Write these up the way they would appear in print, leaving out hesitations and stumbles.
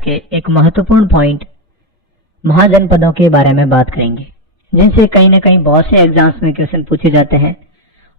इतिहास के एक महत्वपूर्ण पॉइंट महाजनपदों के बारे में बात करेंगे, जिनसे कहीं न कहीं बहुत से एग्जाम्स में क्वेश्चन पूछे जाते हैं।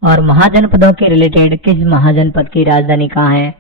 और महाजनपदों के रिलेटेड किस महाजनपद की राजधानी कहाँ है,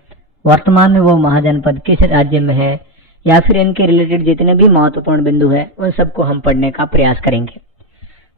वर्तमान में वो महाजनपद किस राज्य में है, या फिर इनके रिलेटेड जितने भी महत्वपूर्ण बिंदु है उन सबको हम पढ़ने का प्रयास करेंगे।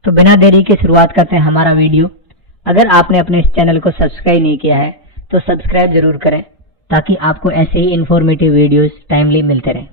तो बिना देरी के शुरुआत करते हैं हमारा वीडियो। अगर आपने अपने इस चैनल को सब्सक्राइब नहीं किया है तो सब्सक्राइब जरूर करें, ताकि आपको ऐसे ही इंफॉर्मेटिव वीडियोस टाइमली मिलते रहें।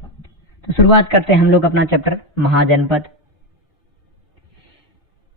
तो शुरुआत करते हैं हम लोग अपना चैप्टर महाजनपद।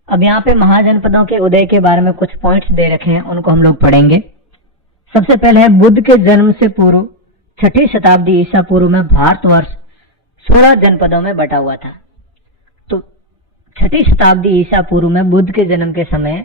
अब यहाँ पे महाजनपदों के उदय के बारे में कुछ पॉइंट्स दे रखे हैं, उनको हम लोग पढ़ेंगे। सबसे पहले है बुद्ध के जन्म से पूर्व 6ठी शताब्दी ईसा पूर्व में भारतवर्ष 16 जनपदों में बटा हुआ था। तो 6ठी शताब्दी ईसा पूर्व में बुद्ध के जन्म के समय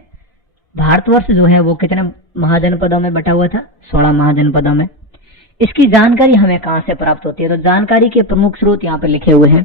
भारतवर्ष जो है वो कितने महाजनपदों में बटा हुआ था? 16 महाजनपदों में। इसकी जानकारी हमें कहां से प्राप्त होती है? तो जानकारी के प्रमुख स्रोत यहाँ पे लिखे हुए हैं।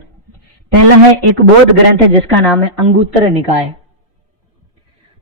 पहला है एक बौद्ध ग्रंथ है जिसका नाम है अंगुत्तर निकाय।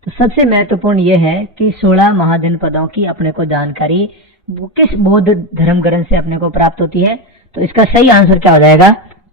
तो सबसे महत्वपूर्ण यह है कि 16 महाजनपदों की अपने को जानकारी वो किस बौद्ध धर्म ग्रंथ से अपने को प्राप्त होती है? तो इसका सही आंसर क्या हो जाएगा?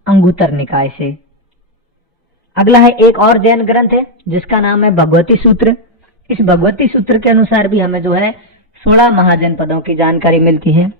अंगुत्तर निकाय से। अगला है एक और जैन ग्रंथ है जिसका नाम है भगवती सूत्र। इस भगवती सूत्र के अनुसार भी हमें जो है 16 महाजनपदों की जानकारी मिलती है।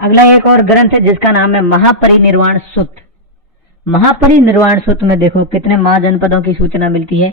अगला एक और ग्रंथ है जिसका नाम है महापरिनिर्वाण सूत्र। महापरिनिर्वाण सूत्र में देखो कितने महाजनपदों की सूचना मिलती है?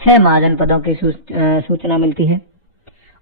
6 महाजनपदों की सूचना मिलती है।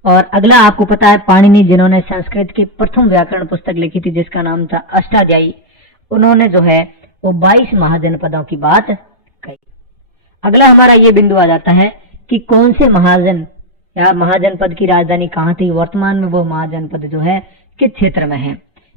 और अगला आपको पता है पाणिनि, जिन्होंने संस्कृत की प्रथम व्याकरण पुस्तक लिखी थी जिसका नाम था अष्टाध्यायी, उन्होंने जो है वो 22 महाजनपदों की बात कही। अगला हमारा ये बिंदु आ जाता है कि कौन से महाजन या महाजनपद की राजधानी कहाँ थी, वर्तमान में वो महाजनपद जो है किस क्षेत्र में है।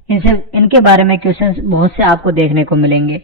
इनके बारे में क्वेश्चंस बहुत से आपको देखने को मिलेंगे।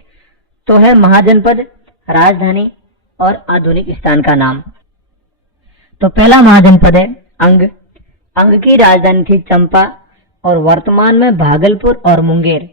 तो है महाजनपद, राजधानी और आधुनिक स्थान का नाम। तो पहला महाजनपद है अंग। अंग की राजधानी थी चंपा और वर्तमान में भागलपुर और मुंगेर,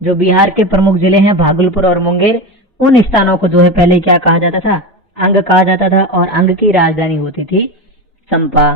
जो बिहार के प्रमुख जिले हैं भागलपुर और मुंगेर, उन स्थानों को जो है पहले क्या कहा जाता था? अंग कहा जाता था। और अंग की राजधानी होती थी चंपा।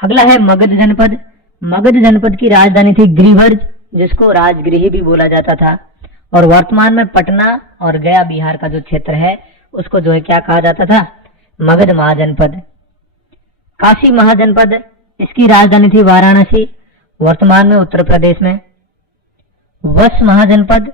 अगला है मगध जनपद। मगध जनपद की राजधानी थी गिरिवर्ज, जिसको राजगृह भी बोला जाता था। और वर्तमान में पटना और गया बिहार का जो क्षेत्र है उसको जो है क्या कहा जाता था? मगध महाजनपद। काशी महाजनपद, इसकी राजधानी थी वाराणसी, वर्तमान में उत्तर प्रदेश में। वश महाजनपद,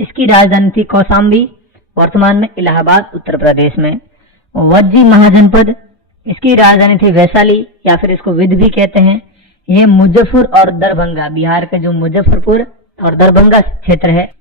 इसकी राजधानी थी कौशाम्बी, वर्तमान में इलाहाबाद उत्तर प्रदेश में। वज्जी महाजनपद, इसकी राजधानी थी वैशाली या फिर इसको विद भी कहते हैं। ये मुजफ्फर और दरभंगा, बिहार के जो मुजफ्फरपुर और दरभंगा क्षेत्र है,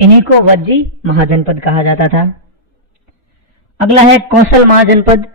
इन्हीं को वज्जी महाजनपद कहा जाता था। अगला है कौशल महाजनपद।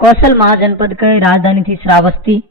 कौशल महाजनपद की राजधानी थी श्रावस्ती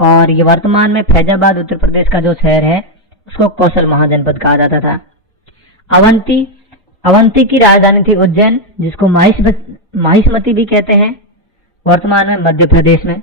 और ये वर्तमान में फैजाबाद उत्तर प्रदेश का जो शहर है उसको कौशल महाजनपद कहा जाता था। अवंती, अवंती की राजधानी थी उज्जैन, जिसको माहिष्मती भी कहते हैं, वर्तमान में मध्य प्रदेश में।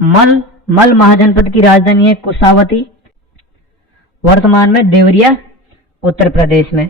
मल महाजनपद की राजधानी है कुशावती, वर्तमान में देवरिया उत्तर प्रदेश में।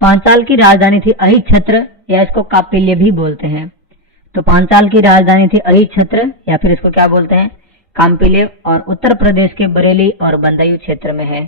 पांचाल की राजधानी थी अहिच्छत्र, या इसको कापिल्य भी बोलते हैं। तो पांचाल की राजधानी थी अहिच्छत्र या फिर इसको क्या बोलते हैं? काम्पिल्य, और उत्तर प्रदेश के बरेली और बदायूं क्षेत्र में है।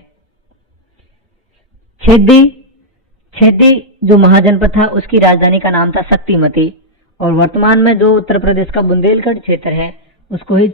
छेदी जो महाजनपद था उसकी राजधानी का नाम था शक्तिमती, और वर्तमान में जो उत्तर प्रदेश का बुंदेलखंड क्षेत्र है उसको ही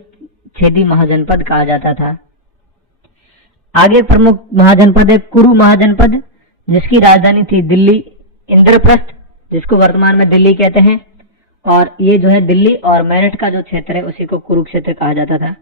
छेदी महाजनपद कहा जाता था। आगे प्रमुख महाजनपद है कुरु महाजनपद, जिसकी राजधानी थी दिल्ली इंद्रप्रस्थ, जिसको वर्तमान में दिल्ली कहते हैं। और ये जो है दिल्ली और मेरठ का जो क्षेत्र है उसी को कुरुक्षेत्र कहा जाता था।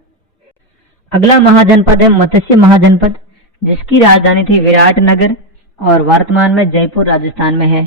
अगला महाजनपद है मत्स्य महाजनपद, जिसकी राजधानी थी विराटनगर और वर्तमान में जयपुर राजस्थान में है।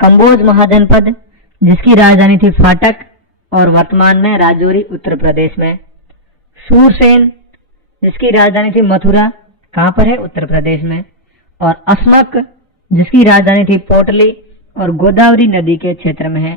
कंबोज महाजनपद, जिसकी राजधानी थी फाटक और वर्तमान में राजौरी उत्तर प्रदेश में। सूरसेन, जिसकी राजधानी थी मथुरा, कहां पर है? उत्तर प्रदेश में। और अस्मक, जिसकी राजधानी थी पोटली और गोदावरी नदी के क्षेत्र में है।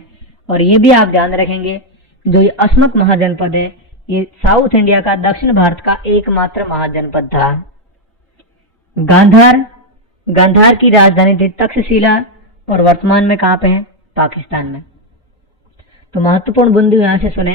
और ये भी आप ध्यान रखेंगे, जो ये अस्मक महाजनपद है ये साउथ इंडिया का, दक्षिण भारत का एकमात्र महाजनपद था। गांधार की राजधानी थी तक्षशिला और वर्तमान में कहां पे है? पाकिस्तान में। तो महत्वपूर्ण बिंदु यहां से सुने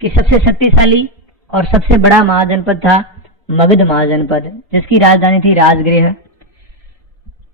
कि सबसे शक्तिशाली और सबसे बड़ा महाजनपद था मगध महाजनपद, जिसकी राजधानी थी राजगृह।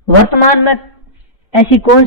वर्तमान में ऐसी कौन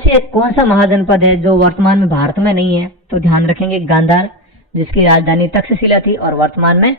सा महाजनपद है जो वर्तमान में भारत में नहीं है? तो ध्यान रखेंगे गांधार, जिसकी राजधानी तक्षशिला थी और वर्तमान में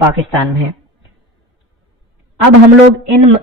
पाकिस्तान में है। अब हम लोग इन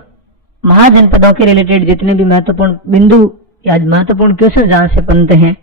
महाजनपदों के रिलेटेड जितने भी महत्वपूर्ण बिंदु या महत्वपूर्ण क्वेश्चन जहां से बनते हैं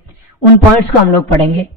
उन पॉइंट्स को हम लोग पढ़ेंगे।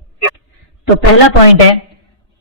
तो पहला पॉइंट है,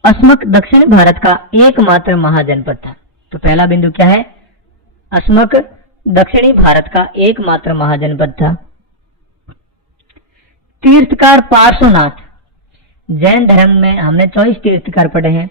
अस्मक दक्षिण भारत का एकमात्र महाजनपद था। तो पहला बिंदु क्या है? अस्मक दक्षिणी भारत का एकमात्र महाजनपद था। तीर्थकार पार्श्वनाथ, जैन धर्म में हमने 24 तीर्थकार पढ़े हैं।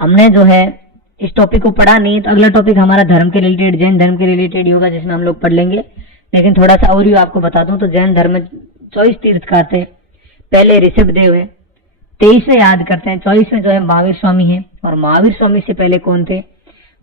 हमने जो है इस टॉपिक को पढ़ा नहीं, तो अगला टॉपिक हमारा धर्म के रिलेटेड, जैन धर्म के रिलेटेड होगा, जिसमें हम लोग पढ़ लेंगे। लेकिन थोड़ा सा और आपको बता दूं तो जैन धर्म में 24 तीर्थकार थे। पहले ऋषभ देव है, 23वें याद करते हैं, 24वें जो है महावीर स्वामी है। और महावीर स्वामी से पहले कौन थे?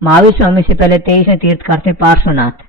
महावीर स्वामी से पहले 23वें तीर्थकार थे पार्श्वनाथ।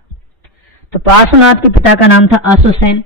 तो पार्श्वनाथ के पिता का नाम था अश्वसेन,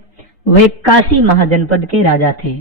वे काशी महाजनपद के राजा थे।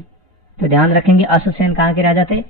तो ध्यान रखेंगे अश्वसेन कहाँ के राजा थे?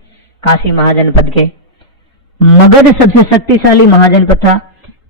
काशी महाजनपद के। मगध सबसे शक्तिशाली महाजनपद था,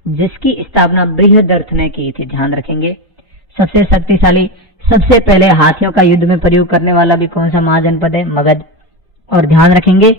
जिसकी स्थापना बृहदर्थ ने की थी। ध्यान रखेंगे सबसे शक्तिशाली, सबसे पहले हाथियों का युद्ध में प्रयोग करने वाला भी कौन सा महाजनपद है? मगध। और ध्यान रखेंगे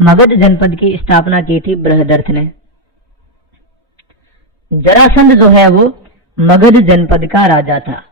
मगध जनपद की स्थापना की थी बृहदर्थ ने। जरासंध जो है वो मगध जनपद का राजा था।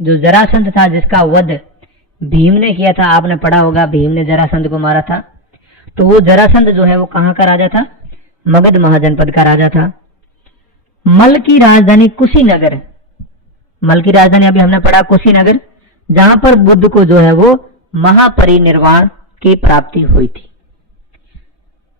जो जरासंध था जिसका वध भीम ने किया था, आपने पढ़ा होगा, भीम ने जरासंध को मारा था। तो वो जरासंध जो है वो कहाँ का राजा था? मगध महाजनपद का राजा था। मल की राजधानी कुशीनगर, मल की राजधानी अभी हमने पढ़ा कुशीनगर, जहां पर बुद्ध को जो है वो महापरिनिर्वाण की प्राप्ति हुई थी।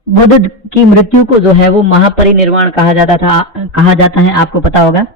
बुद्ध की मृत्यु को जो है वो महापरिनिर्वाण कहा जाता है, आपको पता होगा।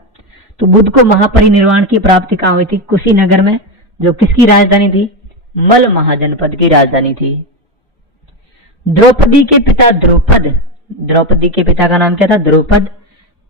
तो बुद्ध को महापरिनिर्वाण की प्राप्ति कहाँ हुई थी? कुशीनगर में, जो किसकी राजधानी थी? मल महाजनपद की राजधानी थी। द्रौपदी के पिता द्रुपद, द्रौपदी के पिता का नाम क्या था? द्रुपद,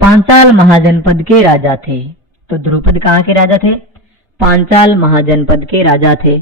पांचाल महाजनपद के राजा थे। तो द्रुपद कहाँ के राजा थे? पांचाल महाजनपद के राजा थे।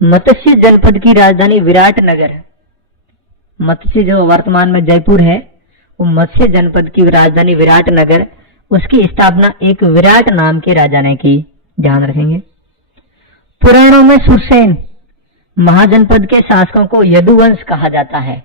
मत्स्य जनपद की राजधानी विराटनगर, मत्स्य जो वर्तमान में जयपुर है, वो मत्स्य जनपद की राजधानी विराटनगर, उसकी स्थापना एक विराट नाम के राजा ने की। ध्यान रखेंगे। पुराणों में सुरसेन महाजनपद के शासकों को यदुवंश कहा जाता है।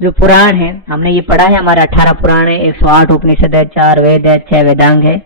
जो पुराण है हमने ये पढ़ा है, हमारे 18 पुराण है, 108 उपनिषद है, 4 वेद है, 6 वेदांग है।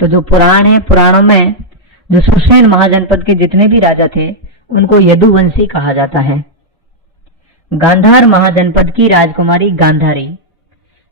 तो जो पुराण है, पुराणों में जो सुरसेन महाजनपद के जितने भी राजा थे उनको यदुवंशी कहा जाता है। गांधार महाजनपद की राजकुमारी गांधारी,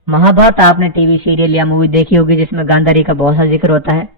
महाभारत आपने टीवी सीरियल या मूवी देखी होगी जिसमें गांधारी का बहुत सा जिक्र होता है,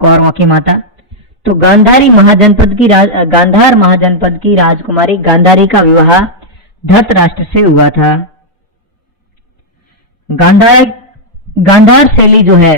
कौरवों की माता। तो गांधार महाजनपद की राजकुमारी गांधारी का विवाह धृतराष्ट्र से हुआ था। गांधार शैली जो है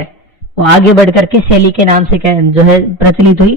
वो आगे बढ़कर के शैली के नाम से जो है प्रचलित हुई,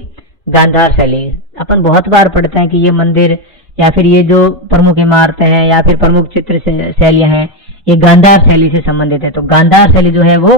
गांधार शैली। अपन बहुत बार पढ़ते हैं कि ये मंदिर या फिर ये जो प्रमुख इमारतें हैं या फिर प्रमुख चित्र शैलियां हैं, ये गांधार शैली से संबंधित है। तो गांधार शैली जो है वो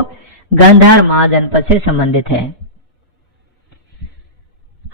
गांधार महाजनपद से संबंधित है।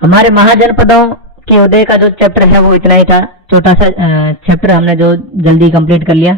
हमारे महाजनपदों के उदय का जो चैप्टर है वो इतना ही था, छोटा सा चैप्टर हमने जो जल्दी कंप्लीट कर लिया।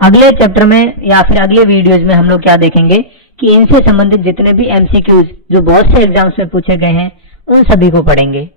अगले चैप्टर में या फिर अगले वीडियोज में हम लोग क्या देखेंगे कि इनसे संबंधित जितने भी एमसीक्यूज जो बहुत से एग्जाम्स में पूछे गए हैं उन सभी को पढ़ेंगे।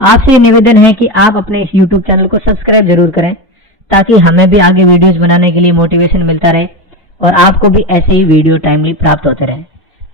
आपसे निवेदन है कि आप अपने इस YouTube चैनल को सब्सक्राइब जरूर करें, ताकि हमें भी आगे वीडियोज बनाने के लिए मोटिवेशन मिलता रहे और आपको भी ऐसे ही वीडियो टाइमली प्राप्त होते रहे।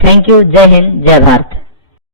Thank you. जय हिंद, जय भारत।